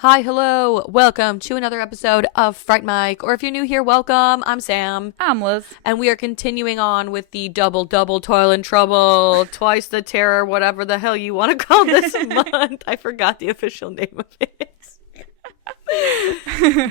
Hi, hello, welcome to another episode of Fright Mic, or if you're new here, welcome. I'm Sam. I'm Liz. And we are continuing on with the double toil and trouble, twice the terror, whatever the hell you want to call this month. I forgot the official name of it.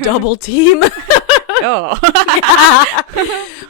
Double team. Oh.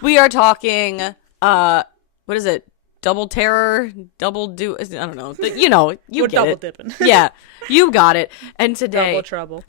We are talking, what is it? Double terror, double do, I don't know. You We're get double it. dipping. Yeah, you got it. And today,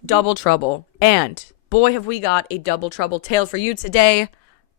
Double trouble. And boy, have we got a double trouble tale for you today.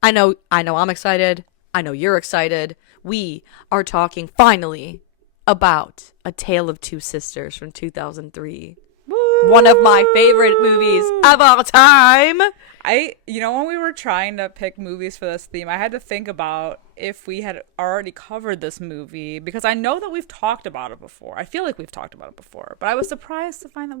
I know I'm excited. I know you're excited. We are talking finally about A Tale of Two Sisters from 2003. Woo! One of my favorite movies of all time. When we were trying to pick movies for this theme, I had to think about if we had already covered this movie, because I know that we've talked about it before. I feel like we've talked about it before, but I was surprised to find that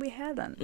we hadn't.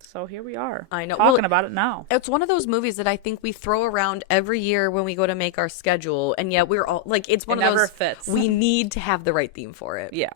So here we are. I know. Talking about it now. It's one of those movies that I think we throw around every year when we go to make our schedule, and yet we're all like, it's one of never those fits. We need to have the right theme for it. Yeah.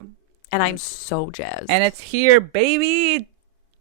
And I'm so jazzed. And it's here, baby.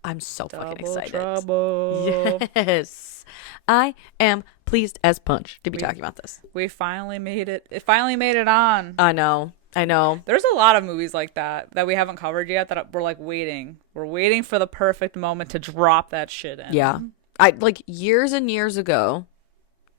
I'm so fucking Double excited. trouble. Yes. I am pleased as punch to be talking about this. We finally made it. It finally made it on. I know. There's a lot of movies like that we haven't covered yet that we're like waiting. We're waiting for the perfect moment to drop that shit in. Yeah. I like years and years ago,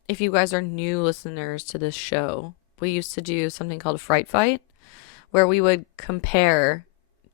if you guys are new listeners to this show, we used to do something called Fright Fight, where we would compare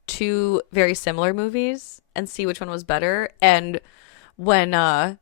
two very similar movies and see which one was better. And when I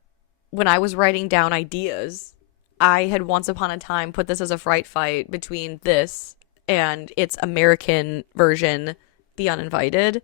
was writing down ideas, I had once upon a time put this as a fright fight between this and its American version, The Uninvited.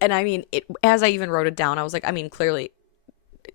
And I mean, as I even wrote it down, I was like, I mean, clearly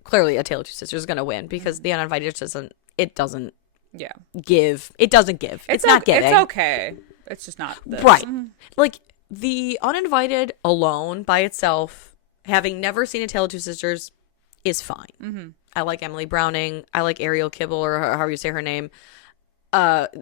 A Tale of Two Sisters is going to win, because The Uninvited doesn't give. It's not giving. It's okay. It's just not this. Right. Like, The Uninvited alone by itself, having never seen A Tale of Two Sisters, is fine. Mm-hmm. I like Emily Browning. I like Ariel Kibble, or however you say her name.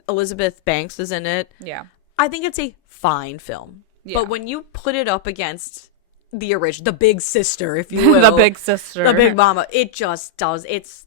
Elizabeth Banks is in it. Yeah. I think it's a fine film. Yeah. But when you put it up against the original, the big sister, if you will. The big sister. The big mama, it just does. It's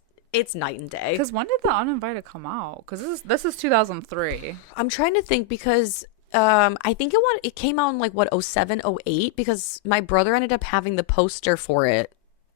night and day. Because when did The Uninvited come out? Because this is 2003. I'm trying to think, because I think it came out in like 07, 08, because my brother ended up having the poster for it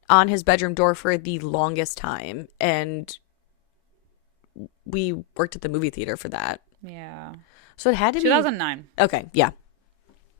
on his bedroom door for the longest time, and we worked at the movie theater for that. Yeah. So it had to 2009. be 2009. Okay, yeah.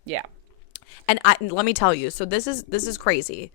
Yeah. And let me tell you, so this is crazy.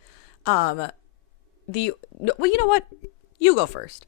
Well, you know what? You go first.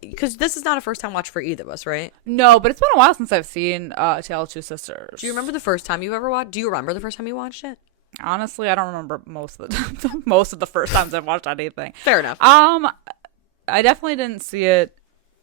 Because this is not a first time watch for either of us, right? No, but it's been a while since I've seen A Tale of Two Sisters. Do you remember the first time you ever watched? Do you remember the first time you watched it? Honestly, I don't remember most of the first times I've watched anything. Fair enough. I definitely didn't see it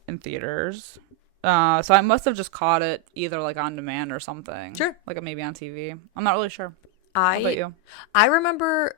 in theaters. So I must have just caught it either like on demand or something. Sure. Like maybe on TV. I'm not really sure. How about you? I remember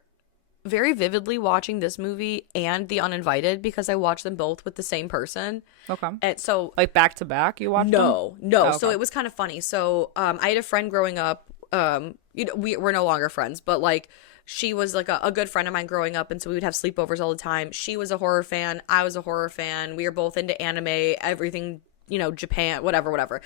very vividly watching this movie and The Uninvited, because I watched them both with the same person. Okay. And so, like, back to back you watched them? No. Oh, okay. So it was kind of funny. So I had a friend growing up. We're no longer friends, but like, she was like a good friend of mine growing up, and so we would have sleepovers all the time. She was a horror fan. I was a horror fan. We were both into anime, everything, Japan, whatever.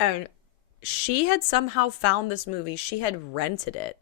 And she had somehow found this movie. She had rented it,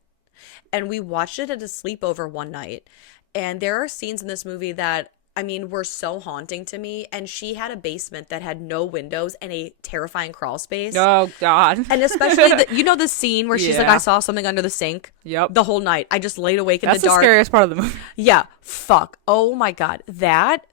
and we watched it at a sleepover one night. And there are scenes in this movie that, I mean, were so haunting to me. And she had a basement that had no windows and a terrifying crawl space. Oh, God. And especially, the scene where she's like, I saw something under the sink. Yep. The whole night. I just laid awake in That's the dark. That's the scariest part of the movie. Yeah. Fuck. Oh, my God. That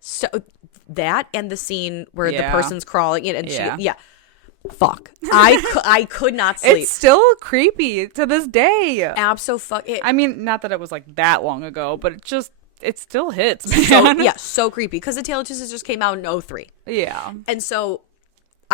and the scene where the person's crawling in and she... Yeah. Fuck. I could not sleep. It's still creepy to this day. Absolutely. I mean, not that it was like that long ago, but it still hits, man. So creepy. Because The Tale of Two Sisters came out in 2003. Yeah. And so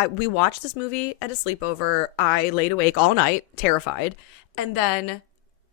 we watched this movie at a sleepover. I laid awake all night, terrified. And then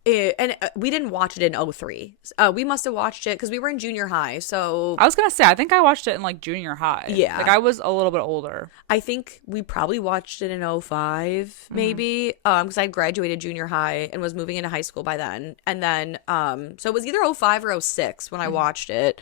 we didn't watch it in '03. We must have watched it because we were in junior high. So I was gonna say, I think I watched it in like junior high. Yeah. Like I was a little bit older. I think we probably watched it in '05, maybe, because I graduated junior high and was moving into high school by then. And then, so it was either '05 or '06 when I watched it.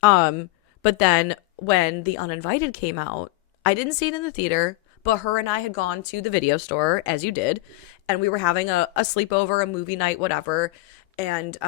But then when The Uninvited came out, I didn't see it in the theater, but her and I had gone to the video store, as you did, and we were having a sleepover, a movie night, whatever. And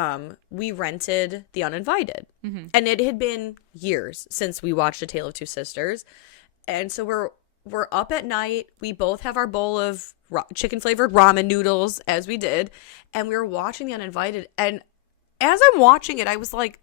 we rented The Uninvited. And it had been years since we watched A Tale of Two Sisters. And so we're up at night. We both have our bowl of chicken flavored ramen noodles, as we did. And we were watching The Uninvited. And as I'm watching it, I was like,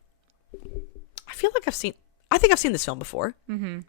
I think I've seen this film before.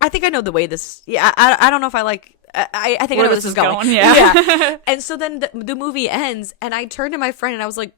I think I know the way this. Yeah, I don't know if I like. I think I know where this is going. Yeah. And so then the movie ends, and I turned to my friend and I was like,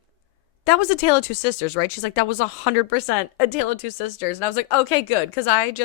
"That was A Tale of Two Sisters, right?" She's like, "That was 100% A Tale of Two Sisters," and I was like, "Okay, good," because that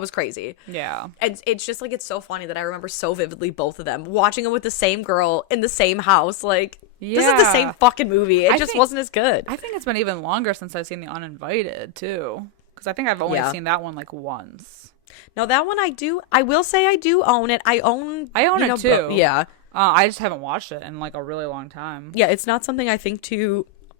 was crazy. Yeah. And it's just like, it's so funny that I remember so vividly both of them watching it with the same girl in the same house. Like, this is the same fucking movie. It just wasn't as good. I think it's been even longer since I've seen The Uninvited too, because I think I've only seen that one like once. No, that one I will say I do own it. I own it too. Yeah. I just haven't watched it in like a really long time. Yeah, it's not something I think to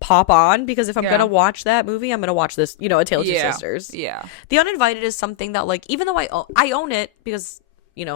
pop on, because if I'm gonna watch that movie, I'm gonna watch this, A Tale of Two Sisters. Yeah. The Uninvited is something that, like, even though I own it because,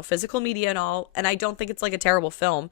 physical media and all, and I don't think it's like a terrible film,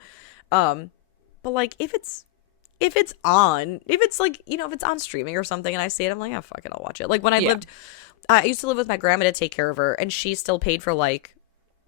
but like if it's on, if it's like, if it's on streaming or something and I see it, I'm like, oh, fuck it, I'll watch it. Like when I used to live with my grandma to take care of her, and she still paid for like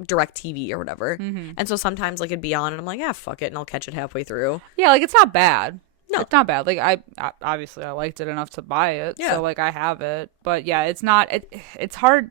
direct TV or whatever. And so sometimes like it'd be on and I'm like, yeah, fuck it, and I'll catch it halfway through. Yeah, like it's not bad. No, it's not bad. Like I obviously I liked it enough to buy it. Yeah. So like I have it. But yeah, it's not it's hard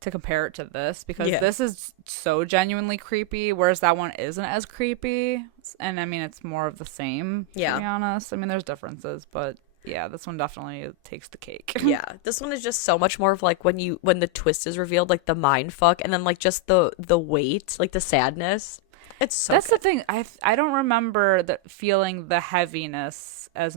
to compare it to this, because this is so genuinely creepy, whereas that one isn't as creepy. And I mean, it's more of the same, to be honest. I mean, there's differences, but yeah, this one definitely takes the cake. Yeah, this one is just so much more of like when the twist is revealed, like the mind fuck, and then like just the weight, like the sadness. It's so That's good. the thing. I don't remember feeling the heaviness as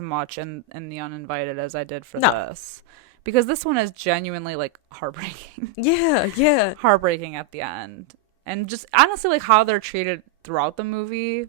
much in The Uninvited as I did for this. Because this one is genuinely like heartbreaking. Yeah. Heartbreaking at the end. And just honestly like how they're treated throughout the movie.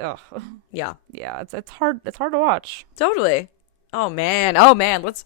Ugh. Yeah. Yeah, it's hard to watch. Totally. Oh man.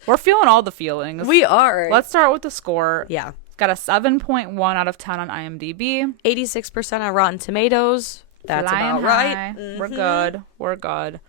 We're feeling all the feelings. We are. Let's start with the score. Yeah. It's got a 7.1 out of 10 on IMDb. 86% on Rotten Tomatoes. That's Flying about high. right. Mm-hmm. We're good.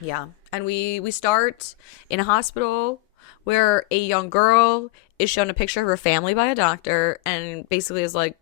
Yeah. And we start in a hospital where a young girl is shown a picture of her family by a doctor, and basically is like,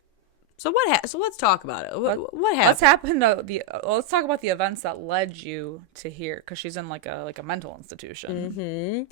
so let's talk about it. What happened? Let's talk about the events that led you to here, because she's in like a mental institution.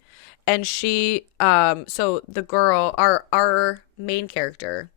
And she, so the girl, our main character,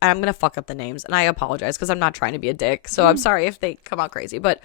I'm gonna fuck up the names, and I apologize because I'm not trying to be a dick. So I'm sorry if they come out crazy, but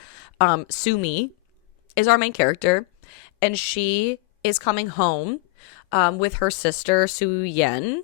Sumi is our main character, and she is coming home with her sister Soo Yen,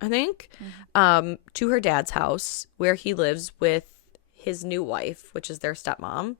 I think, to her dad's house where he lives with his new wife, which is their stepmom,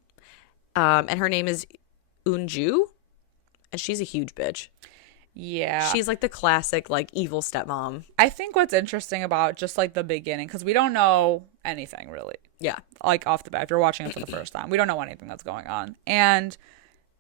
and her name is Unju, and she's a huge bitch. Yeah. She's like the classic like evil stepmom. I think what's interesting about just like the beginning, because we don't know anything really. Yeah. Like off the bat, if you're watching it for the first time, we don't know anything that's going on.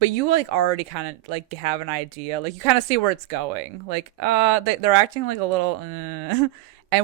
But you like already kind of like have an idea, like you kind of see where it's going. Like they're acting like a little and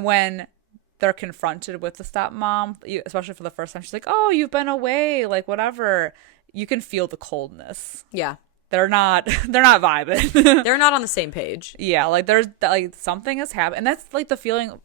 when they're confronted with the stepmom, especially for the first time, she's like, oh, you've been away, like whatever, you can feel the coldness. Yeah. They're not vibing. They're not on the same page. Yeah, like there's like something has happened, and that's like the feeling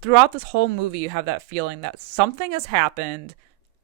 throughout this whole movie. You have that feeling that something has happened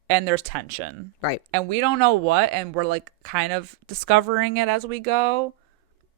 and there's tension. Right. And we don't know what, and we're like kind of discovering it as we go,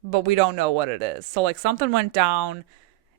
but we don't know what it is. So like something went down.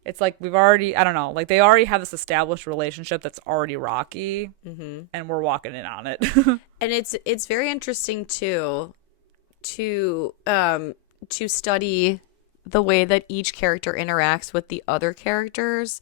It's like I don't know, like they already have this established relationship that's already rocky, and we're walking in on it. And it's very interesting too to study the way that each character interacts with the other characters.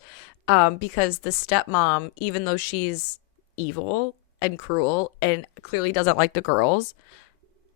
because the stepmom, even though she's evil and cruel and clearly doesn't like the girls,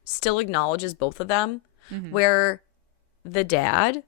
still acknowledges both of them, where the dad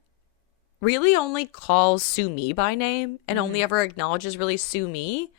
really only calls Sumi by name and only ever acknowledges really Sumi,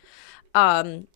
and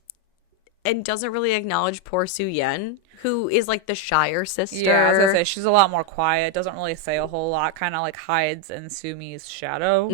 doesn't really acknowledge poor Soo-yen, who is like the shyer sister. Yeah, I was gonna say she's a lot more quiet, doesn't really say a whole lot, kind of like hides in Sumi's shadow.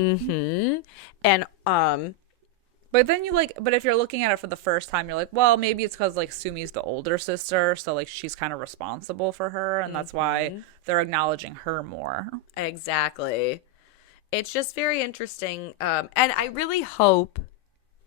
And but then but if you're looking at it for the first time, you're like, well, maybe it's because like Sumi's the older sister, so like she's kind of responsible for her, and that's why they're acknowledging her more. Exactly. It's just very interesting. And I really hope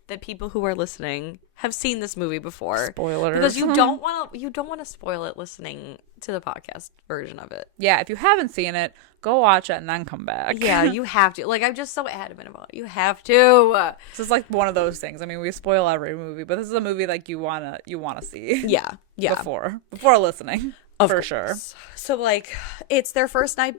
that people who are listening have seen this movie before. Spoilers. Because you don't want to spoil it listening to the podcast version of it. Yeah, if you haven't seen it, go watch it and then come back. Yeah, you have to. Like, I'm just so adamant about it. You have to. This is like one of those things. I mean, we spoil every movie, but this is a movie like you wanna see. Yeah. Before listening. For sure. So like it's their first night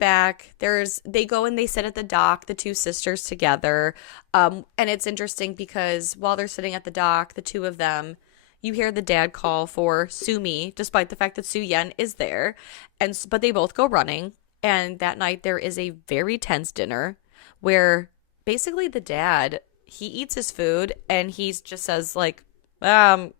back. They go and they sit at the dock, the two sisters together. And it's interesting because while they're sitting at the dock, the two of them, you hear the dad call for Sumi, despite the fact that Soo-yen is there. But they both go running. And that night there is a very tense dinner where basically the dad, he eats his food and he just says like, I'm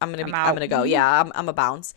gonna go. Yeah, I'm a bounce.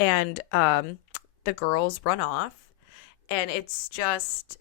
And the girls run off, and it's just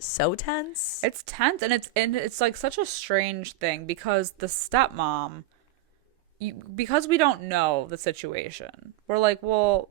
so tense. It's tense, and it's like such a strange thing because the stepmom, because we don't know the situation, we're like, well,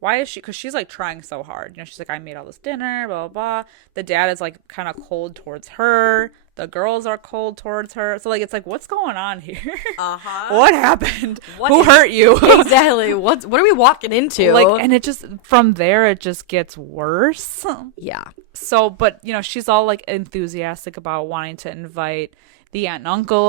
why is she? Because she's like trying so hard. You know, she's like, I made all this dinner, blah, blah, blah. The dad is like kind of cold towards her. The girls are cold towards her. So like, it's like, what's going on here? What happened? Who hurt you? Exactly. What are we walking into? Like, and it just, from there, it just gets worse. Yeah. So, but you know, she's all like enthusiastic about wanting to invite the aunt and uncle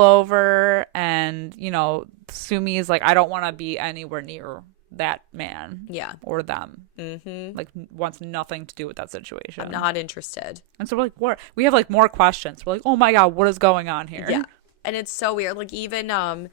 over. And, you know, Sumi is like, I don't want to be anywhere near that man, or them, like wants nothing to do with that situation. I'm not interested. And so we're like, we have like more questions. We're like, oh my god, what is going on here? Yeah, and it's so weird. Like even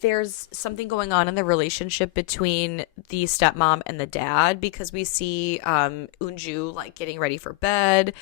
there's something going on in the relationship between the stepmom and the dad, because we see Unju like getting ready for bed,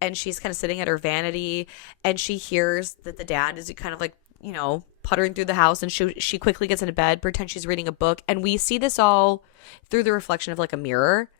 and she's kind of sitting at her vanity, and she hears that the dad is kind of like, you know, puttering through the house, and she quickly gets into bed, pretends she's reading a book, and we see this all through the reflection of like a mirror,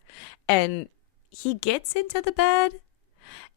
and he gets into the bed,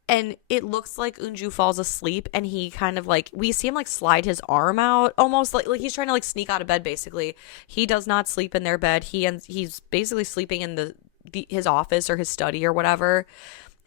and it looks like Unju falls asleep, and he kind of like, we see him like slide his arm out, almost like he's trying to like sneak out of bed. Basically, he does not sleep in their bed. He's basically sleeping in his office or his study or whatever,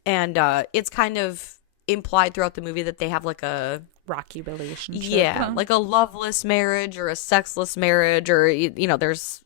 and it's kind of implied throughout the movie that they have like a rocky relationship. Yeah, like a loveless marriage or a sexless marriage, or you know, there's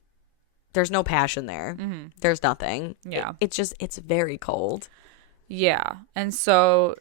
no passion there. There's nothing. Yeah. It's very cold. Yeah. And so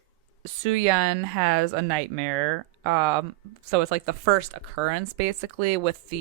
Soo-yen has a nightmare. So it's like the first occurrence basically with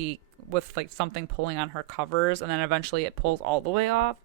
like something pulling on her covers, and then eventually it pulls all the way off.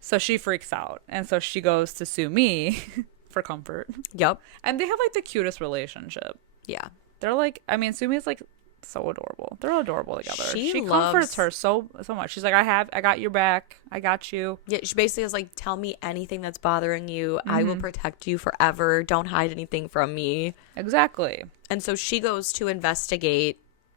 So she freaks out, and so she goes to Sumi for comfort. Yep. And they have like the cutest relationship. Yeah. They're like, I mean, Sumi's like so adorable. They're adorable together. She loves... comforts her so much. She's like, I got your back. I got you. Yeah, she basically is like, tell me anything that's bothering you. I will protect you forever. Don't hide anything from me. Exactly. And so she goes to investigate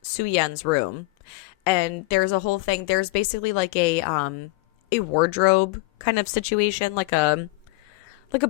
Soo-yen's room. And there's a whole thing. There's basically like a wardrobe kind of situation, like a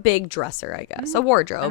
big dresser, I guess. A wardrobe.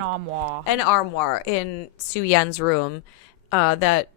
An armoire in Soo-yen's room that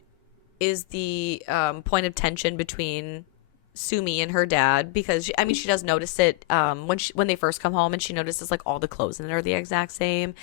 is the point of tension between Sumi and her dad, because she does notice it when they first come home, and she notices like all the clothes in it are the exact same,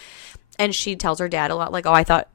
and she tells her dad a lot like, oh, I thought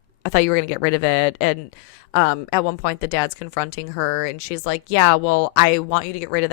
you were gonna get rid of it. And at one point the dad's confronting her, and she's like, yeah, well, I want you to get rid of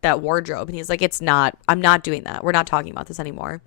that wardrobe. And he's like, I'm not doing that. We're not talking about this anymore.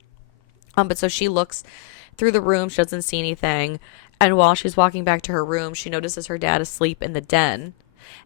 But so she looks through the room. She doesn't see anything. And while she's walking back to her room, she notices her dad asleep in the den,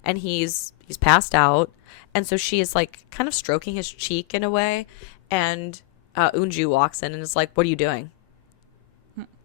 and he's passed out. And so she is like kind of stroking his cheek in a way. And Unju walks in and is like, what are you doing?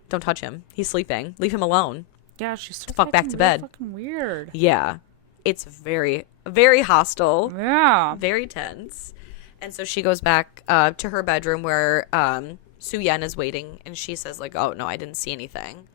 Don't touch him. He's sleeping. Leave him alone. Yeah, she's so to fuck back to bed. fucking weird. Yeah. It's very, very hostile. Yeah. Very tense. And so she goes back to her bedroom where Soo-yeon is waiting, and she says, like, oh, no, I didn't see anything.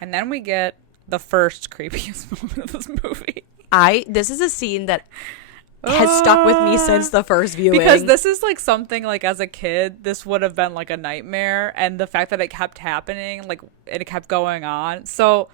And then we get the first creepiest moment of this movie. This is a scene that has stuck with me since the first viewing. Because this is like something like as a kid, this would have been like a nightmare. And the fact that it kept happening, like it kept going on. So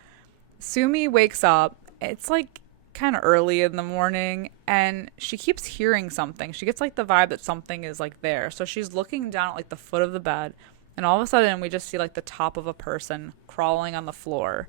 Sumi wakes up. It's like kind of early in the morning and she keeps hearing something. She gets like the vibe that something is like there. So she's looking down at like the foot of the bed. And all of a sudden we just see like the top of a person crawling on the floor.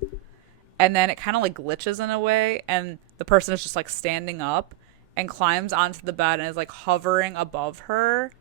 And then it kind of like glitches in a way. And the person is just like standing up and climbs onto the bed and is like hovering above her,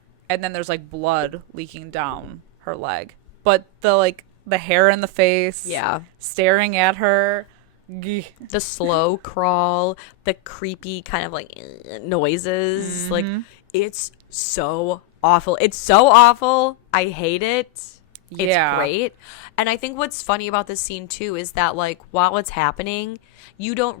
and then there's like blood leaking down her leg, but the hair in the face, yeah, staring at her, the slow crawl, the creepy kind of like noises, like it's so awful. It's so awful. I hate it. It's great. And I think what's funny about this scene too is that like while it's happening, you don't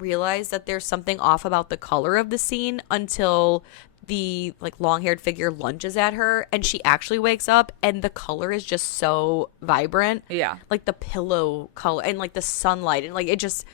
realize that there's something off about the color of the scene until the like long-haired figure lunges at her and she actually wakes up and the color is just so vibrant. Yeah. Like the pillow color and like the sunlight and like it just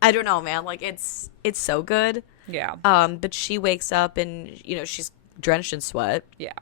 I don't know, man. Like it's so good. Yeah. But she wakes up and you know, she's drenched in sweat. Yeah.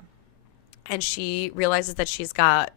And she realizes that she's got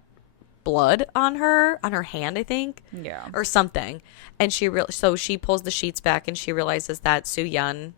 blood on her hand, I think. Yeah. Or something. And so she pulls the sheets back and she realizes that Soo-yeon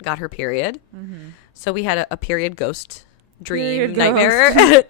got her period. So we had a period ghost dream nightmare.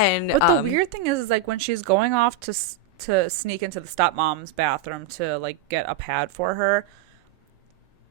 And but the weird thing is like when she's going off to sneak into the stepmom's bathroom to like get a pad for her,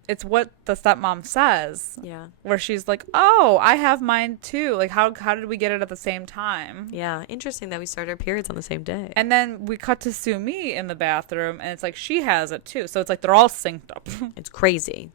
it's what the stepmom says. Yeah. Where she's like, oh, I have mine too. Like, how did we get it at the same time? Yeah. Interesting that we started our periods on the same day. And then we cut to Sumi in the bathroom, and it's like she has it too. So it's like they're all synced up. It's crazy.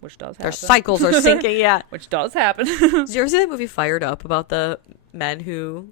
Which does happen. Their cycles are syncing, yeah. Which does happen. Did you ever see that movie Fired Up about the men who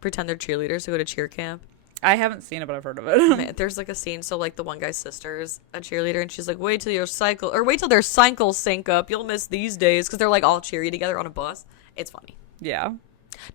pretend they're cheerleaders who go to cheer camp? I haven't seen it, but I've heard of it. Man, there's like a scene, so like the one guy's sister's a cheerleader and she's like, wait till their cycles sync up, you'll miss these days, because they're like all cheery together on a bus. It's funny. Yeah.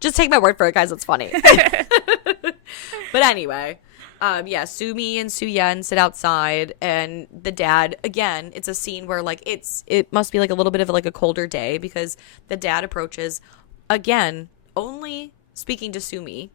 Just take my word for it, guys, it's funny. But anyway, yeah, Sumi and Soo-yeon sit outside and the dad, again, it's a scene where like it must be like a little bit of like a colder day because the dad approaches, again, only speaking to Sumi.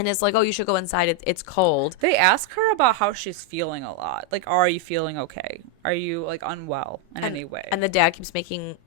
And it's like, oh, you should go inside. It's cold. They ask her about how she's feeling a lot. Like, are you feeling okay? Are you, like, unwell in any way? And the dad keeps making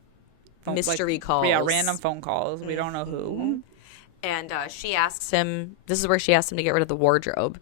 mystery calls. Yeah, random phone calls. We don't know who. And she asks him, this is where she asks him to get rid of the wardrobe.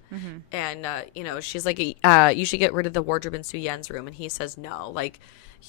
And, you know, she's like, you should get rid of the wardrobe in Soo-yeon's room. And he says no. Like,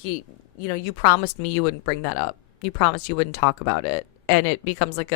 you promised me you wouldn't bring that up. You promised you wouldn't talk about it. And it becomes like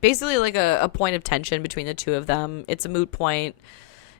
basically like a point of tension between the two of them. It's a moot point.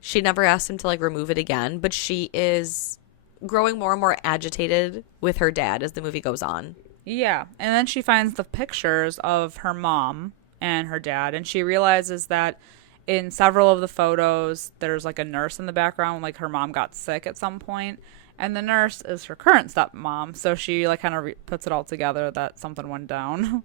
She never asked him to like remove it again, but she is growing more and more agitated with her dad as the movie goes on. Yeah. And then she finds the pictures of her mom and her dad, and she realizes that in several of the photos there's like a nurse in the background, like her mom got sick at some point, and the nurse is her current stepmom. So she like kind of puts it all together that something went down.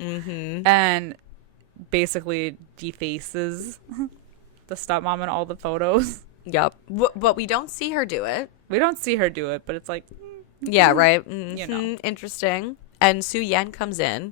And basically defaces the stepmom in all the photos. Yep. But we don't see her do it. We don't see her do it, but it's like, yeah, right. You know, interesting. And Soo-yeon comes in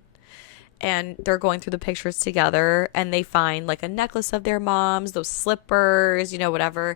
and they're going through the pictures together and they find like a necklace of their moms, those slippers, you know, whatever.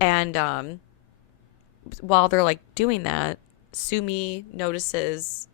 And while they're like doing that, Sumi notices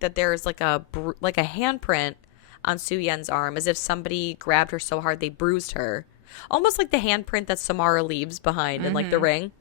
that there's like a handprint on Soo-yeon's arm, as if somebody grabbed her so hard they bruised her, almost like the handprint that Samara leaves behind in like the ring.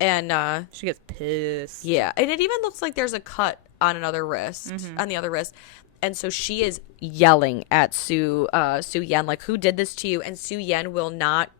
And she gets pissed. Yeah, and it even looks like there's a cut on another wrist, on the other wrist. And so she is yelling at Soo-yeon, like, who did this to you? And Soo-yeon will not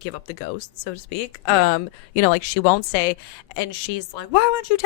give up the ghost, so to speak. You know, like she won't say, and she's like, why won't you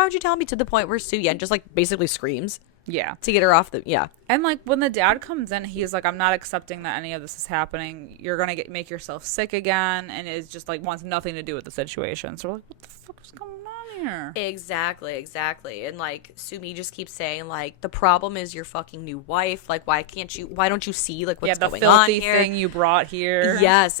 tell me, to the point where Soo-yeon just like basically screams. Yeah. To get her off the, yeah. And like when the dad comes in, he's like, I'm not accepting that any of this is happening. You're going to make yourself sick again. And is just like wants nothing to do with the situation. So we're like, what the fuck is going on here? Exactly. And like Sumi just keeps saying like, the problem is your fucking new wife. Like, why don't you see like what's going on here? The filthy thing you brought here. Yes,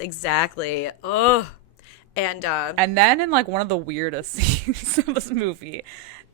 exactly. Ugh. And then in like one of the weirdest scenes of this movie,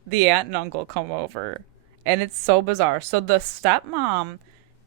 the aunt and uncle come over. And it's so bizarre. So the stepmom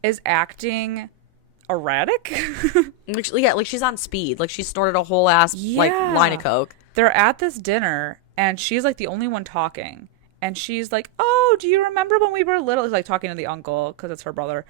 is acting erratic. like she's on speed. Like she snorted a whole ass like line of coke. They're at this dinner and she's like the only one talking. And she's like, "Oh, do you remember when we were little?" It's like talking to the uncle because it's her brother.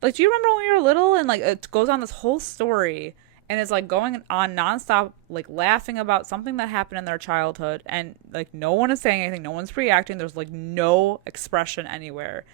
Like, do you remember when we were little? And like it goes on this whole story and it's like going on nonstop, like laughing about something that happened in their childhood. And like no one is saying anything. No one's reacting. There's like no expression anywhere.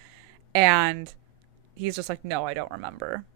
And he's just like, "No, I don't remember."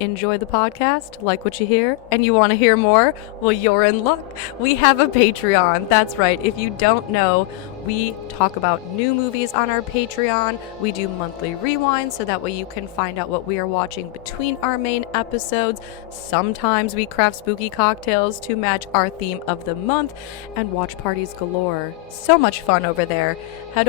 Enjoy the podcast, like what you hear, and you want to hear more? Well, you're in luck. We have a Patreon. That's right. If you don't know, we talk about new movies on our Patreon. We do monthly rewinds so that way you can find out what we are watching between our main episodes. Sometimes we craft spooky cocktails to match our theme of the month, and watch parties galore. So much fun over there. Head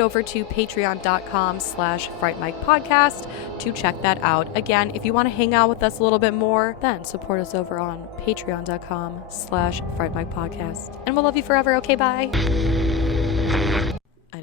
over to patreon.com/Fright Mic podcast to check that out. Again, if you want to hang out with us a little bit more, then support us over on patreon.com/Fright Mic podcast. And we'll love you forever. Okay, bye.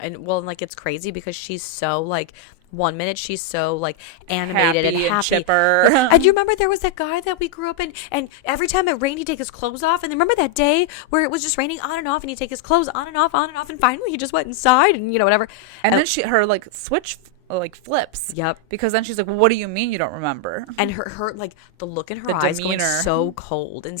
And well, like it's crazy because she's so like, one minute she's so like animated and happy. Chipper. And you remember there was that guy that we grew up in, and every time it rained he'd take his clothes off. And remember that day where it was just raining on and off, and he'd take his clothes on and off, and finally he just went inside and whatever. And then her like switch like flips. Yep. Because then she's like, well, "What do you mean you don't remember?" And her like the look in her eyes going so cold and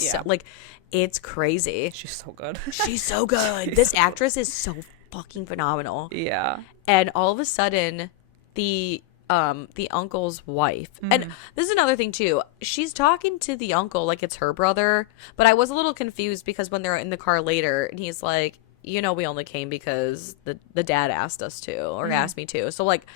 so like, it's crazy. She's so good. She's so good. This actress is so fucking phenomenal. Yeah. And all of a sudden, the uncle's wife, and this is another thing too, she's talking to the uncle like it's her brother, but I was a little confused because when they're in the car later and he's like, we only came because the dad asked us to, or asked me to. So like,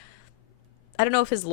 I don't know if he's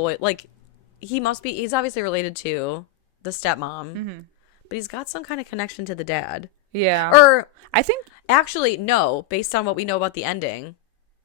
obviously related to the stepmom, but he's got some kind of connection to the dad. Yeah. Or I think actually, no, based on what we know about the ending,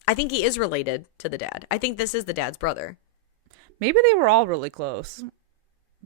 I think he is related to the dad. I think this is the dad's brother. maybe they were all really close.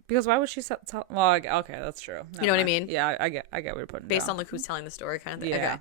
Because why would she tell? Well, okay, that's true. You know what I mean? Yeah, I get what you're putting based down. on like who's telling the story, kind of thing. Yeah.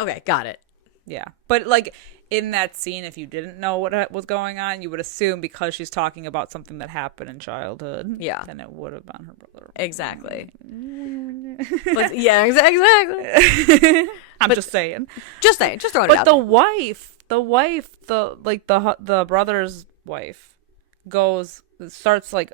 Okay, got it. Yeah, but like in that scene, if you didn't know what was going on, you would assume because she's talking about something that happened in childhood. Yeah, then it would have been her brother. Exactly. But, yeah, exactly. Just saying. Just throwing it out. But the wife, the brother's wife, starts like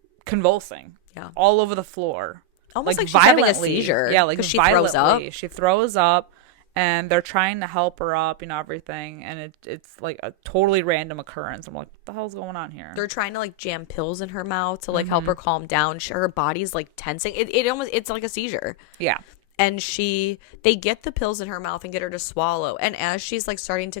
convulsing. Yeah. All over the floor. Almost like she's violently. having a seizure. Yeah, like she throws up. She throws up, and they're trying to help her up, everything, and it's like a totally random occurrence. I'm like, what the hell's going on here? They're trying to like jam pills in her mouth to like help her calm down. Her body's like tensing. It's like a seizure. Yeah. And they get the pills in her mouth and get her to swallow. And as she's like starting to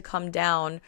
come down,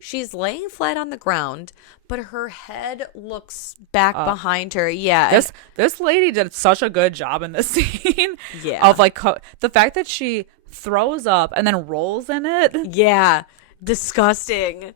she's laying flat on the ground, but her head looks back behind her. Yeah. This lady did such a good job in this scene. Yeah. Of like the fact that she throws up and then rolls in it. Yeah. Disgusting.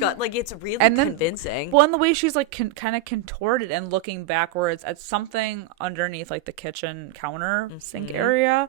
Like it's really convincing. Well, and the way she's like kind of contorted and looking backwards at something underneath like the kitchen counter sink area.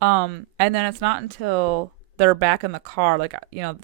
And then it's not until they're back in the car, like,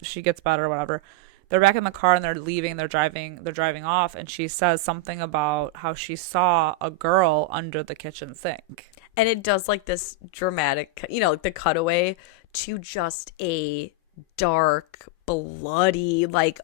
she gets better or whatever. They're back in the car and they're leaving. They're driving off, and she says something about how she saw a girl under the kitchen sink. And it does like this dramatic, like the cutaway to just a dark, bloody, like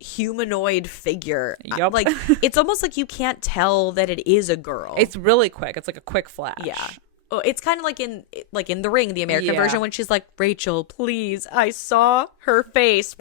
humanoid figure. Yep. Like it's almost like you can't tell that it is a girl. It's really quick. It's like a quick flash. Yeah. Oh, it's kind of like in The Ring, the American version, when she's like, "Rachel, please, I saw her face."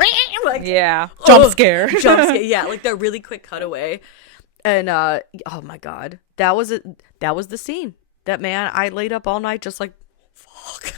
Like, jump scare. Yeah, like the really quick cutaway. And oh my god, that was it. That was the scene. That man, I laid up all night just like, fuck.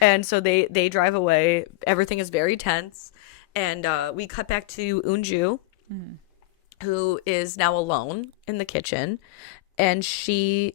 And so they drive away. Everything is very tense. And we cut back to Unju, who is now alone in the kitchen. And she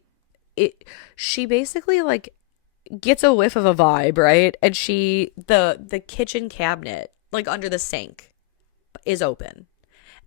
basically like gets a whiff of a vibe, right? And the kitchen cabinet, like under the sink, is open.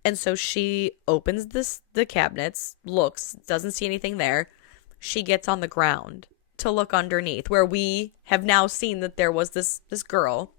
And so she opens the cabinets, looks, doesn't see anything there. She gets on the ground to look underneath, where we have now seen that there was this girl,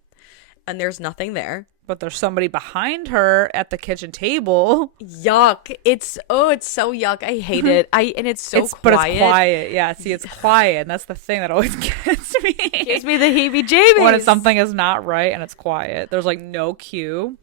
and there's nothing there. But there's somebody behind her at the kitchen table. Yuck. It's so yuck. I hate it. And it's so quiet. But it's quiet. Yeah, see, it's quiet, and that's the thing that always gets me. Gives me the heebie-jeebies. When something is not right and it's quiet. There's like no cue.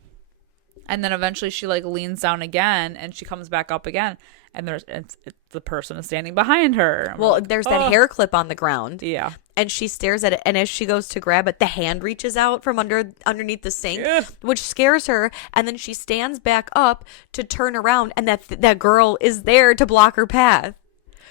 And then eventually she like leans down again, and she comes back up again, and it's the person is standing behind her. Well, there's that hair clip on the ground. Yeah. And she stares at it, and as she goes to grab it, the hand reaches out from underneath the sink, which scares her. And then she stands back up to turn around, and that girl is there to block her path.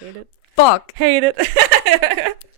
Hate it. Fuck. Hate it.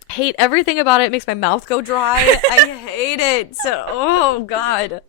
Hate everything about it. It makes my mouth go dry. I hate it. So, oh God.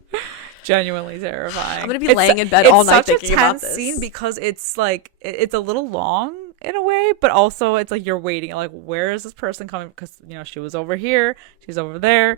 Genuinely terrifying. I'm gonna be laying in bed all night thinking about this. It's such a tense scene because it's like it's a little long in a way, but also it's like you're waiting, like, where is this person coming? Because she was over here, she's over there.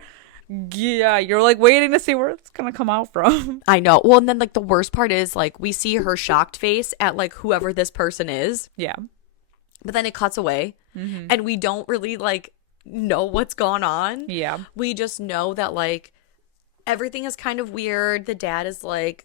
Yeah, you're like waiting to see where it's gonna come out from. I know. Well, and then like the worst part is like we see her shocked face at like whoever this person is. Yeah. But then it cuts away, and we don't really like know what's gone on. Yeah. We just know that like everything is kind of weird. The dad is like,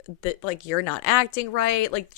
you're not acting right. Like,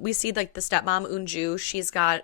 we see like the stepmom Unju. She's got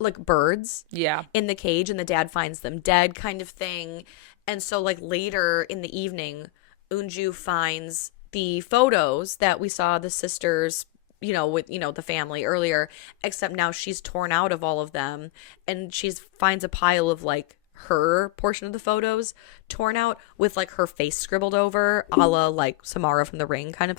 like birds. Yeah. In the cage, and the dad finds them dead, kind of thing. And so like later in the evening, Unju finds the photos that we saw the sisters, with the family earlier. Except now she's torn out of all of them, and she finds a pile of like her portion of the photos torn out with like her face scribbled over, a la like Samara from The Ring kind of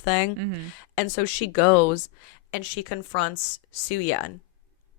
thing. And so she goes and she confronts Soo-yeon,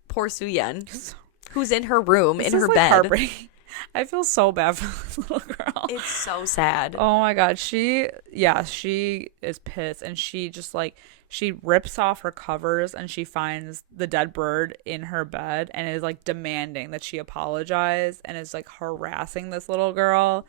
poor Soo-yeon, who's in her room in her bed. Heartbreaking. I feel so bad for this little girl. It's so sad. Oh my God, she is pissed, and she just like she rips off her covers, and she finds the dead bird in her bed, and is like demanding that she apologize, and is like harassing this little girl.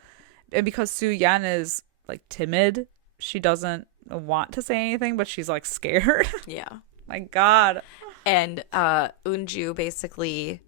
And because Soo-yeon is like timid, she doesn't want to say anything, but she's like scared. Yeah. My God. And Unju basically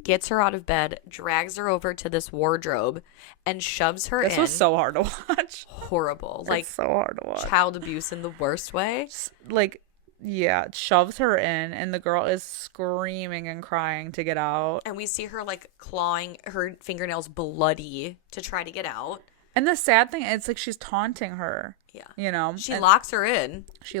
gets her out of bed, drags her over to this wardrobe, and shoves her in. This was so hard to watch. Horrible. Like, it's so hard to watch. Child abuse in the worst way. Like, yeah, shoves her in, and the girl is screaming and crying to get out. And we see her, like, clawing her fingernails bloody to try to get out. And the sad thing, it's like she's taunting her. Yeah. She locks her in. She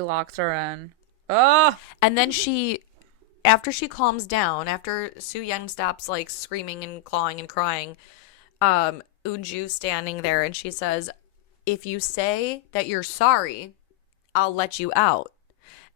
locks her in. Ugh. And then after she calms down, after Soo-yeon stops like screaming and clawing and crying, Unju's standing there, and she says, "If you say that you're sorry, I'll let you out."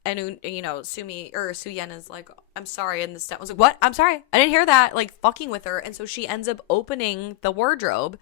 And Soo-yeon is like, "I'm sorry," and the step was like, "What? I'm sorry, I didn't hear that." Like fucking with her, and so she ends up opening the wardrobe,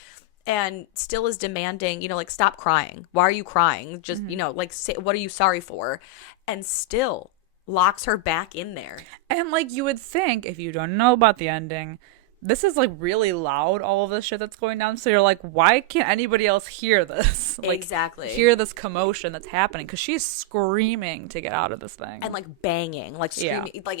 and still is demanding, like, stop crying. Why are you crying? Just like, say, what are you sorry for? And still locks her back in there. And like you would think, if you don't know about the ending, this is like really loud, all of this shit that's going down. So you're like, why can't anybody else hear this? Like, exactly. Hear this commotion that's happening, because she's screaming to get out of this thing and like banging, like screaming, like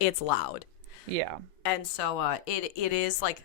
it's loud. Yeah. And so it is like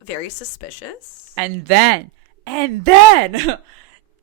very suspicious. And then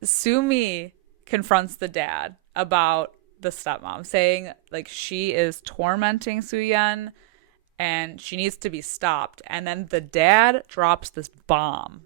Sumi confronts the dad about the stepmom, saying like she is tormenting Soo-yeon and she needs to be stopped. And then the dad drops this bomb.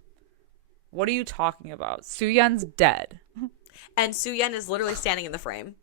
What are you talking about? Soo-yeon's dead. And Soo-yeon is literally standing in the frame.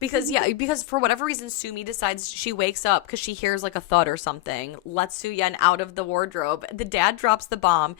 Because for whatever reason, Sumi decides, she wakes up because she hears like a thud or something, lets Soo-yeon out of the wardrobe. The dad drops the bomb,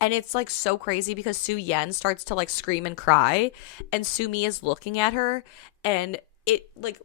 and it's like so crazy because Soo-yeon starts to like scream and cry, and Sumi is looking at her, and it like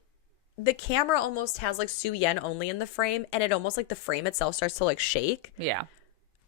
the camera almost has like Soo-yeon only in the frame, and it almost like the frame itself starts to like shake. Yeah.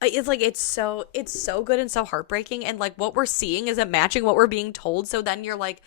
It's like it's so good and so heartbreaking, and like what we're seeing isn't matching what we're being told. So then you're like,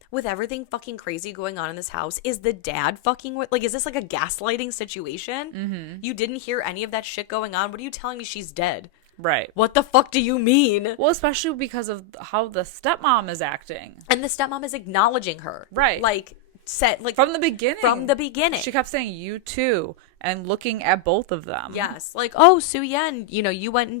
with everything fucking crazy going on in this house, is the dad fucking with, like, is this like a gaslighting situation? You didn't hear any of that shit going on. What are you telling me she's dead? Right. What the fuck do you mean? Well, especially because of how the stepmom is acting. And the stepmom is acknowledging her. Right. Like, said, like, From the beginning. From the beginning. She kept saying, you too, and looking at both of them. Yes. Like, oh, Soo-Yen, you went and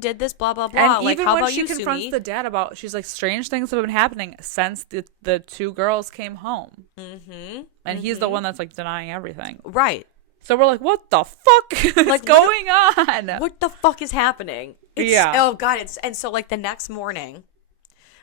did this, blah, blah, blah. And like, even how when about she you, confronts Sumi? the dad about, she's like, strange things have been happening since the two girls came home. And he's the one that's like denying everything. Right. So we're like, what the fuck is Like, going on? What the fuck is happening? Oh, God. And so, like, the next morning,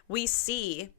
we see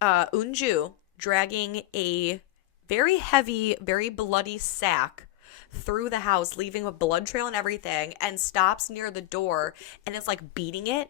Eunju dragging a very heavy, very bloody sack through the house, leaving a blood trail and everything, and stops near the door, and it's like beating it,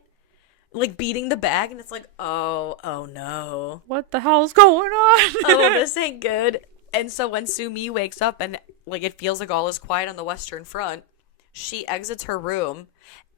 like beating the bag, and it's like, oh no. What the hell's going on? Oh, this ain't good. And so when Sumi wakes up and like it feels like all is quiet on the Western Front, she exits her room.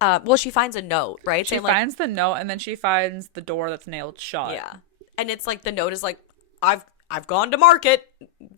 Well, she finds a note, right? She saying, finds the note, and then she finds the door that's nailed shut. yeah, and it's like the note is like, I've gone to market.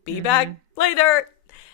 Be back later.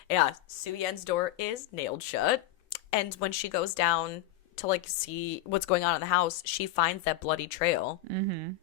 Yeah, Soo-Yen's door is nailed shut. And when she goes down to like see what's going on in the house, she finds that bloody trail and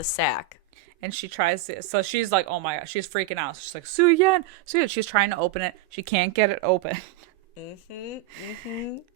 the sack. And she tries to, so she's like, oh my god, she's freaking out. She's like, Soo-Yen. She's trying to open it. She can't get it open.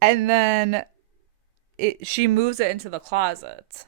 And then she moves it into the closet.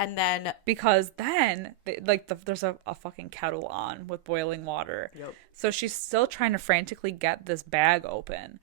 And then Because then, there's a fucking kettle on with boiling water. Yep. So she's still trying to frantically get this bag open.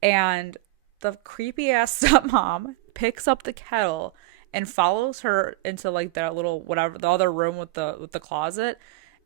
And the creepy ass stepmom picks up the kettle and follows her into like that little whatever the other room with the closet,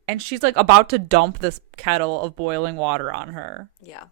and she's like about to dump this kettle of boiling water on her. yeah,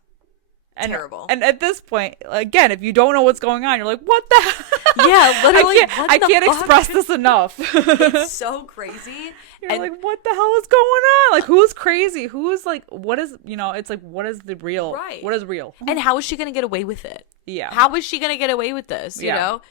And, terrible. And at this point, again, if you don't know what's going on, you're like, what the hell? Yeah, literally, I can't express this enough. It's so crazy. You're And like, what the hell is going on? Like, who's crazy? Who's like, what is, it's like, what is the real? Right. What is real? and how is she gonna get away with it? Yeah. How is she gonna get away with this? You Yeah. know?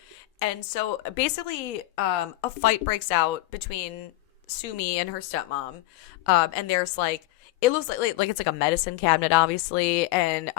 And so basically, a fight breaks out between Sumi and her stepmom. And there's like, it looks like it's like a medicine cabinet, obviously, and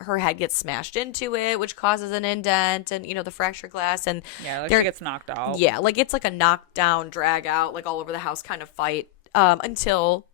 her head gets smashed into it, which causes an indent, and the fractured glass, and Yeah, like she gets knocked out. yeah, like it's like a knockdown, drag out, like all over the house kind of fight, until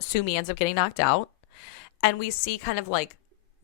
Sumi ends up getting knocked out, and we see kind of like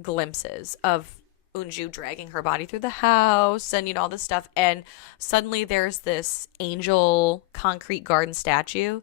glimpses of Eunju dragging her body through the house and all this stuff, and suddenly there's this angel concrete garden statue,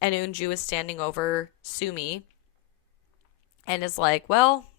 and Eunju is standing over Sumi and is like, well,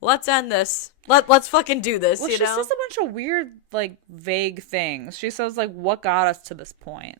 let's end this. Let's fucking do this. Well, she says a bunch of weird, like, vague things. She says, like, what got us to this point?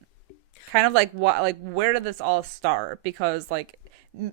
Kind of like, what, like, where did this all start? Because, like,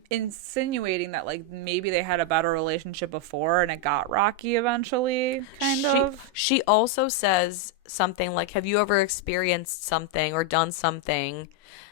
insinuating that, like, maybe they had a better relationship before and it got rocky eventually, kind of. She also says something like, have you ever experienced something or done something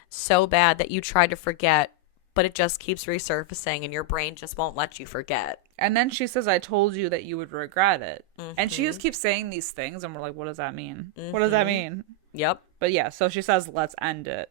so bad that you try to forget, but it just keeps resurfacing and your brain just won't let you forget? And then she says, I told you that you would regret it. And she just keeps saying these things, and we're like, what does that mean? What does that mean? Yep. But yeah, so she says, let's end it.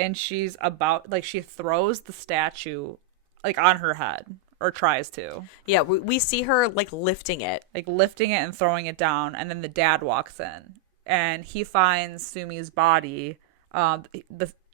And she's about, like, she throws the statue, like, on her head, or tries to. Yeah, we see her, like, lifting it. Like, lifting it and throwing it down, and then the dad walks in. And he finds Sumi's body.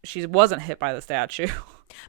She wasn't hit by the statue.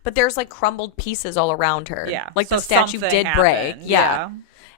But there's, like, crumbled pieces all around her. Yeah. Like, so the statue did something break. happened. Yeah.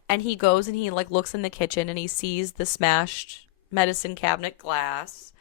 And he goes and he, like, looks in the kitchen and he sees the smashed medicine cabinet glass.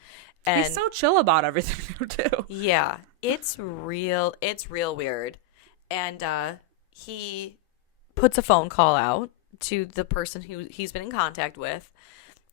And he's so chill about everything, too. yeah, it's real weird. And he puts a phone call out to the person who he's been in contact with,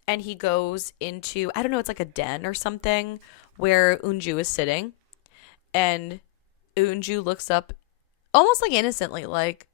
and he goes into, I don't know, it's like a den or something where Eunju is sitting, and Eunju looks up almost like innocently, like,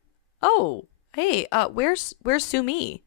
oh, hey, where's Sumi?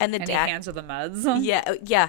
And the And dad he hands her the meds. Yeah,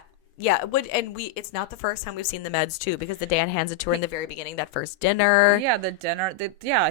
it's not the first time we've seen the meds too, because the dad hands it to her in the very beginning, that first dinner. Yeah, the dinner.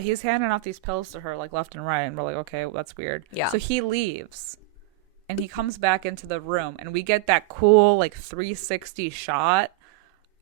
He's handing out these pills to her, like, left and right, and we're like, okay, well, that's weird. Yeah. So he leaves, and he comes back into the room, and we get that cool like 360 shot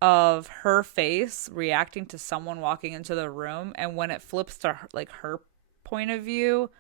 of her face reacting to someone walking into the room, and when it flips to her, like her point of view,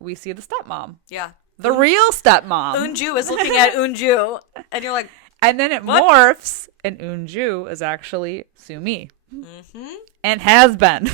we see the stepmom. Yeah. The real stepmom. Unju is looking at Unju, and you're like, and then it morphs, and Unju is actually Sumi. mm-hmm. And has been.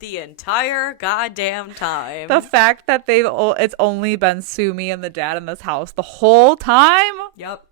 The entire goddamn time. The fact that it's only been Sumi and the dad in this house the whole time. Yep.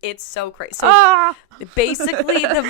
It's so crazy. So basically the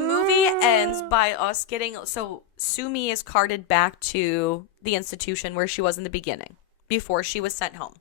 movie ends by us getting, so Sumi is carted back to the institution where she was in the beginning before she was sent home.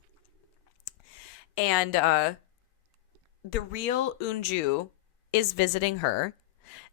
And the real Unju is visiting her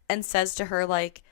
and says to her, like,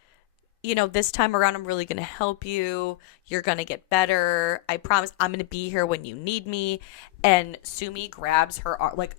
you know, this time around, I'm really going to help you. You're going to get better. I promise I'm going to be here when you need me. And Sumi grabs her arm, like,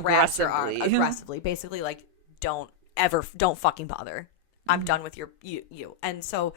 grabs her arm aggressively. Basically, like, don't fucking bother. I'm done with you. And so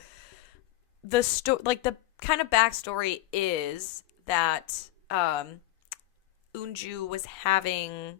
the kind of backstory is that Unju was having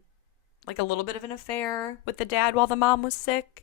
like a little bit of an affair with the dad while the mom was sick.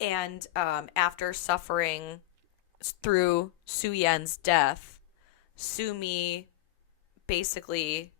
And after suffering through Su-Yen's death, Sumi basically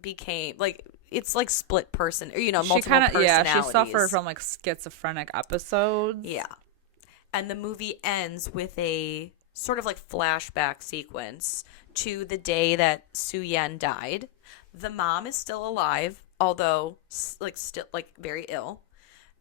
became like, it's like split person, or, you know, multiple personalities. Yeah, she suffered from like schizophrenic episodes. Yeah. And the movie ends with a sort of like flashback sequence to the day that Su-Yen died. The mom is still alive, although like still like very ill.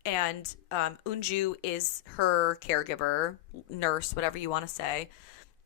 And Unju is her caregiver, nurse, whatever you want to say.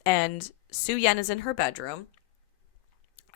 And Su-Yen is in her bedroom.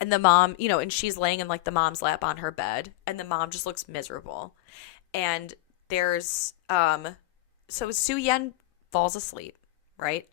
And the mom, you know, and she's laying in like the mom's lap on her bed. And the mom just looks miserable. And there's, so Su-Yen falls asleep, right?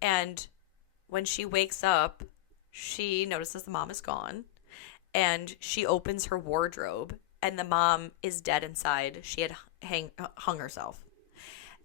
And when she wakes up, she notices the mom is gone. And she opens her wardrobe. And the mom is dead inside. She had hung herself.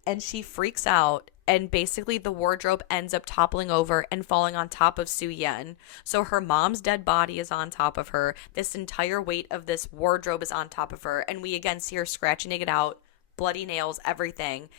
And she freaks out. And basically the wardrobe ends up toppling over and falling on top of Su-Yen. So her mom's dead body is on top of her. This entire weight of this wardrobe is on top of her. And we again see her scratching it out, bloody nails, everything.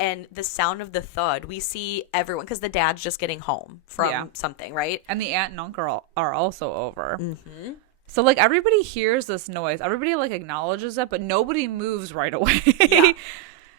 And the sound of the thud, we see everyone, because the dad's just getting home from something, right? And the aunt and uncle are also over. Mm-hmm. So, like, everybody hears this noise. Everybody, like, acknowledges it, but nobody moves right away. Yeah.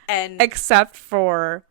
And except for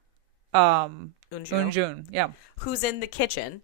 Unjun. Yeah. Who's in the kitchen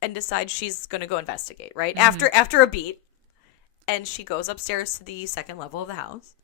and decides she's going to go investigate, right? Mm-hmm. After a beat. And she goes upstairs to the second level of the house.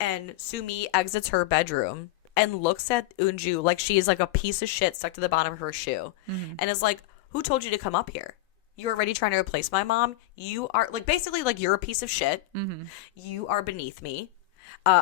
And Sumi exits her bedroom and looks at Unju like she is like a piece of shit stuck to the bottom of her shoe. Mm-hmm. And is like, who told you to come up here? You're already trying to replace my mom. You are, like, basically, like, you're a piece of shit. Mm-hmm. You are beneath me.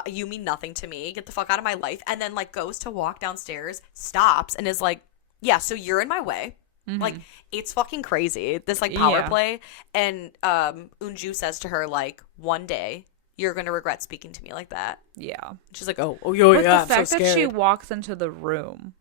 You mean nothing to me. Get the fuck out of my life. And then, like, goes to walk downstairs, stops, and is like, yeah, so you're in my way. Mm-hmm. Like, it's fucking crazy. This, like, power play. And Unju says to her, like, one day, you're going to regret speaking to me like that. Yeah. She's like, oh, but yeah, the fact that she walks into the room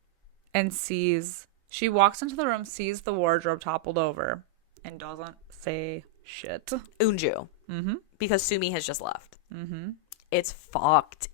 and sees the wardrobe toppled over. And doesn't say shit. Unju. Mm-hmm. Because Sumi has just left. Mm-hmm. It's fucked.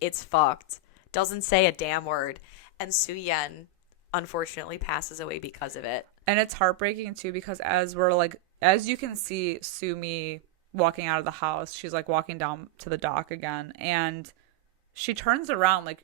Doesn't say a damn word. And Su-Yen, unfortunately, passes away because of it. And it's heartbreaking, too, because as you can see Sumi walking out of the house, she's, like, walking down to the dock again. And she turns around, like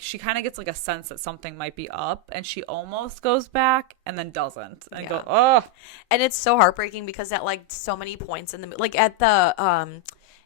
she kind of gets like a sense that something might be up, and she almost goes back and then doesn't, and go, oh. And it's so heartbreaking because at like so many points in the, like at the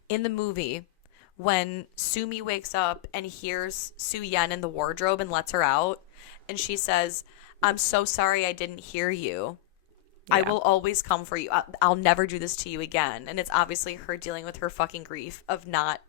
in the movie, when Sumi wakes up and hears Su-Yen in the wardrobe and lets her out, and she says, I'm so sorry I didn't hear you. Yeah. I will always come for you. I'll never do this to you again. And it's obviously her dealing with her fucking grief of not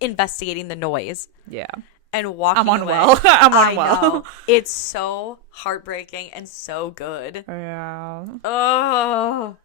investigating the noise. Yeah. And walking away. I'm unwell. Know. It's so heartbreaking and so good. Yeah. Oh.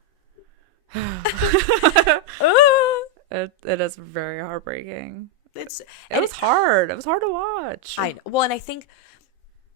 It is very heartbreaking. It was hard. It was hard to watch. I know. Well, and I think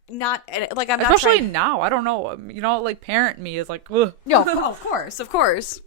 not like I'm especially not now. I don't know. You know, like parent me is like, ugh. No, of course.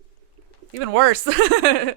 even worse. And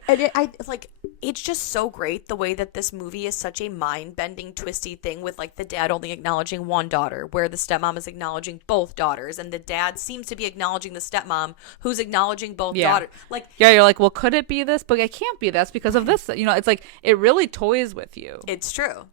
it's just so great the way that this movie is such a mind-bending, twisty thing with like the dad only acknowledging one daughter, where the stepmom is acknowledging both daughters, and the dad seems to be acknowledging the stepmom, who's acknowledging both daughters. Like, yeah, you're like, well, could it be this? But it can't be this because of this. You know, it's like it really toys with you. It's true.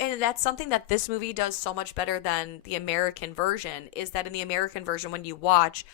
And that's something that this movie does so much better than the American version, is that in the American version, when you watch,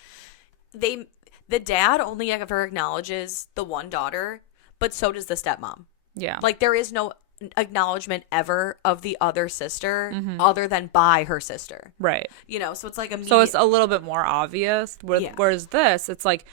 the dad only ever acknowledges the one daughter, but so does the stepmom. Yeah. Like, there is no acknowledgement ever of the other sister other than by her sister. Right. You know, so it's like so it's a little bit more obvious. Whereas this, it's like,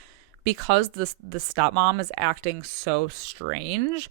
because the stepmom is acting so strange,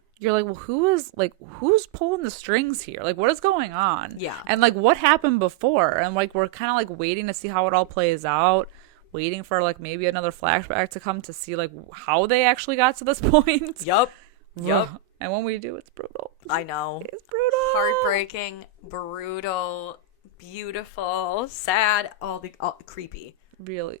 you're like, well, who's pulling the strings here? Like, what is going on? Yeah. And like, what happened before? And like, we're kind of like waiting to see how it all plays out, waiting for like maybe another flashback to come to see like how they actually got to this point. Yup. And when we do, it's brutal. I know. It's brutal. Heartbreaking, brutal, beautiful, sad, all creepy. Really,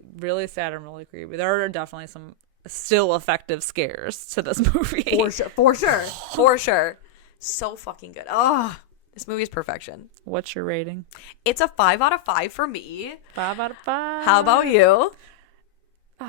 really sad and really creepy. There are definitely some still effective scares to this movie. For sure. So fucking good. Oh, this movie is perfection. What's your rating? It's a 5 out of 5 for me. 5 out of 5. How about you? You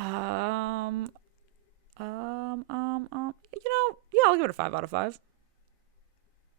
know, yeah, I'll give it a 5 out of 5.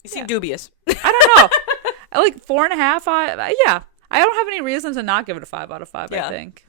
You seem dubious. I don't know. I like 4.5. Yeah, I don't have any reason to not give it a 5 out of 5. Yeah. I think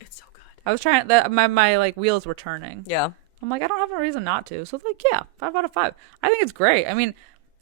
It's so good. I was trying that my like wheels were turning. Yeah. I'm like, I don't have a reason not to. So like, yeah, 5 out of 5. I think it's great. I mean,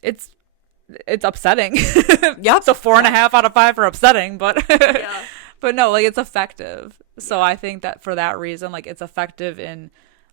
it's upsetting. Yep. So 4.5 out of 5 for upsetting, but Yeah. but no, like, it's effective. So I think that for that reason, like, it's effective in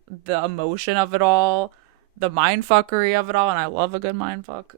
the emotion of it all, the mindfuckery of it all, and I love a good mindfuck.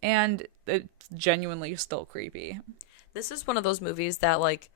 And it's genuinely still creepy. This is one of those movies that, like,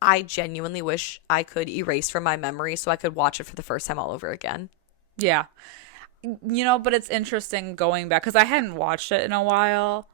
I genuinely wish I could erase from my memory so I could watch it for the first time all over again. Yeah. You know, but it's interesting going back because I hadn't watched it in a while.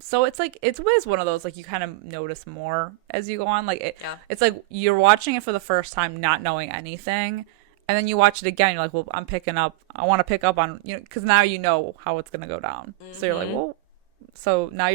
So it's like, it's always one of those, like, you kind of notice more as you go on. Like, it's like you're watching it for the first time, not knowing anything. And then you watch it again. You're like, well, I want to pick up on, you know, because now you know how it's going to go down. Mm-hmm. So you're like, well, so now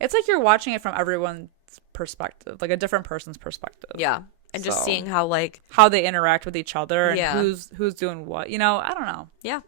it's like you're watching it from everyone's perspective, like a different person's perspective. Yeah. And just seeing how they interact with each other and who's doing what, you know, I don't know. Yeah,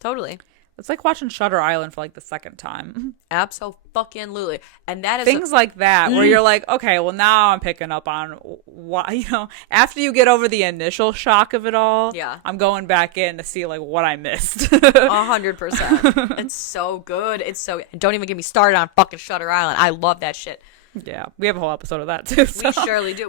totally. It's like watching Shutter Island for like the second time. Absolutely. And that is things like that where you're like, okay, well, now I'm picking up on what, you know, after you get over the initial shock of it all. Yeah. I'm going back in to see like what I missed. 100%. It's so good. It's so, don't even get me started on fucking Shutter Island. I love that shit. Yeah. We have a whole episode of that too. So. We surely do.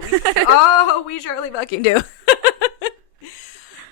We surely fucking do.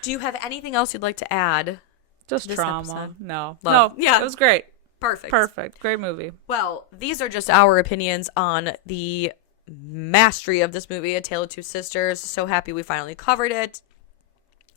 Do you have anything else you'd like to add? Just trauma. Episode? No. Yeah. It was great. Perfect. Great movie. Well, these are just our opinions on the mastery of this movie, A Tale of Two Sisters. So happy we finally covered it.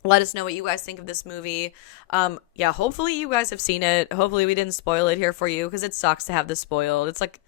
Let us know what you guys think of this movie. Yeah, hopefully you guys have seen it. Hopefully we didn't spoil it here for you, because it sucks to have this spoiled. It's like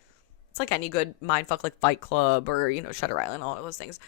any good mindfuck, like Fight Club or, you know, Shutter Island, all of those things.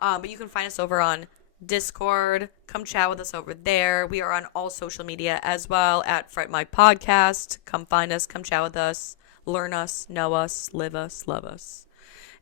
But you can find us over on Discord. Come chat with us over there. We are on all social media as well at Fright Mic Podcast. Come find us. Come chat with us. Learn us. Know us. Live us. Love us.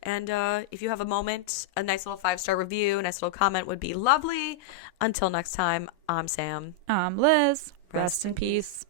And if you have a moment, a nice little 5-star review, a nice little comment would be lovely. Until next time, I'm Sam. I'm Liz. Rest in peace.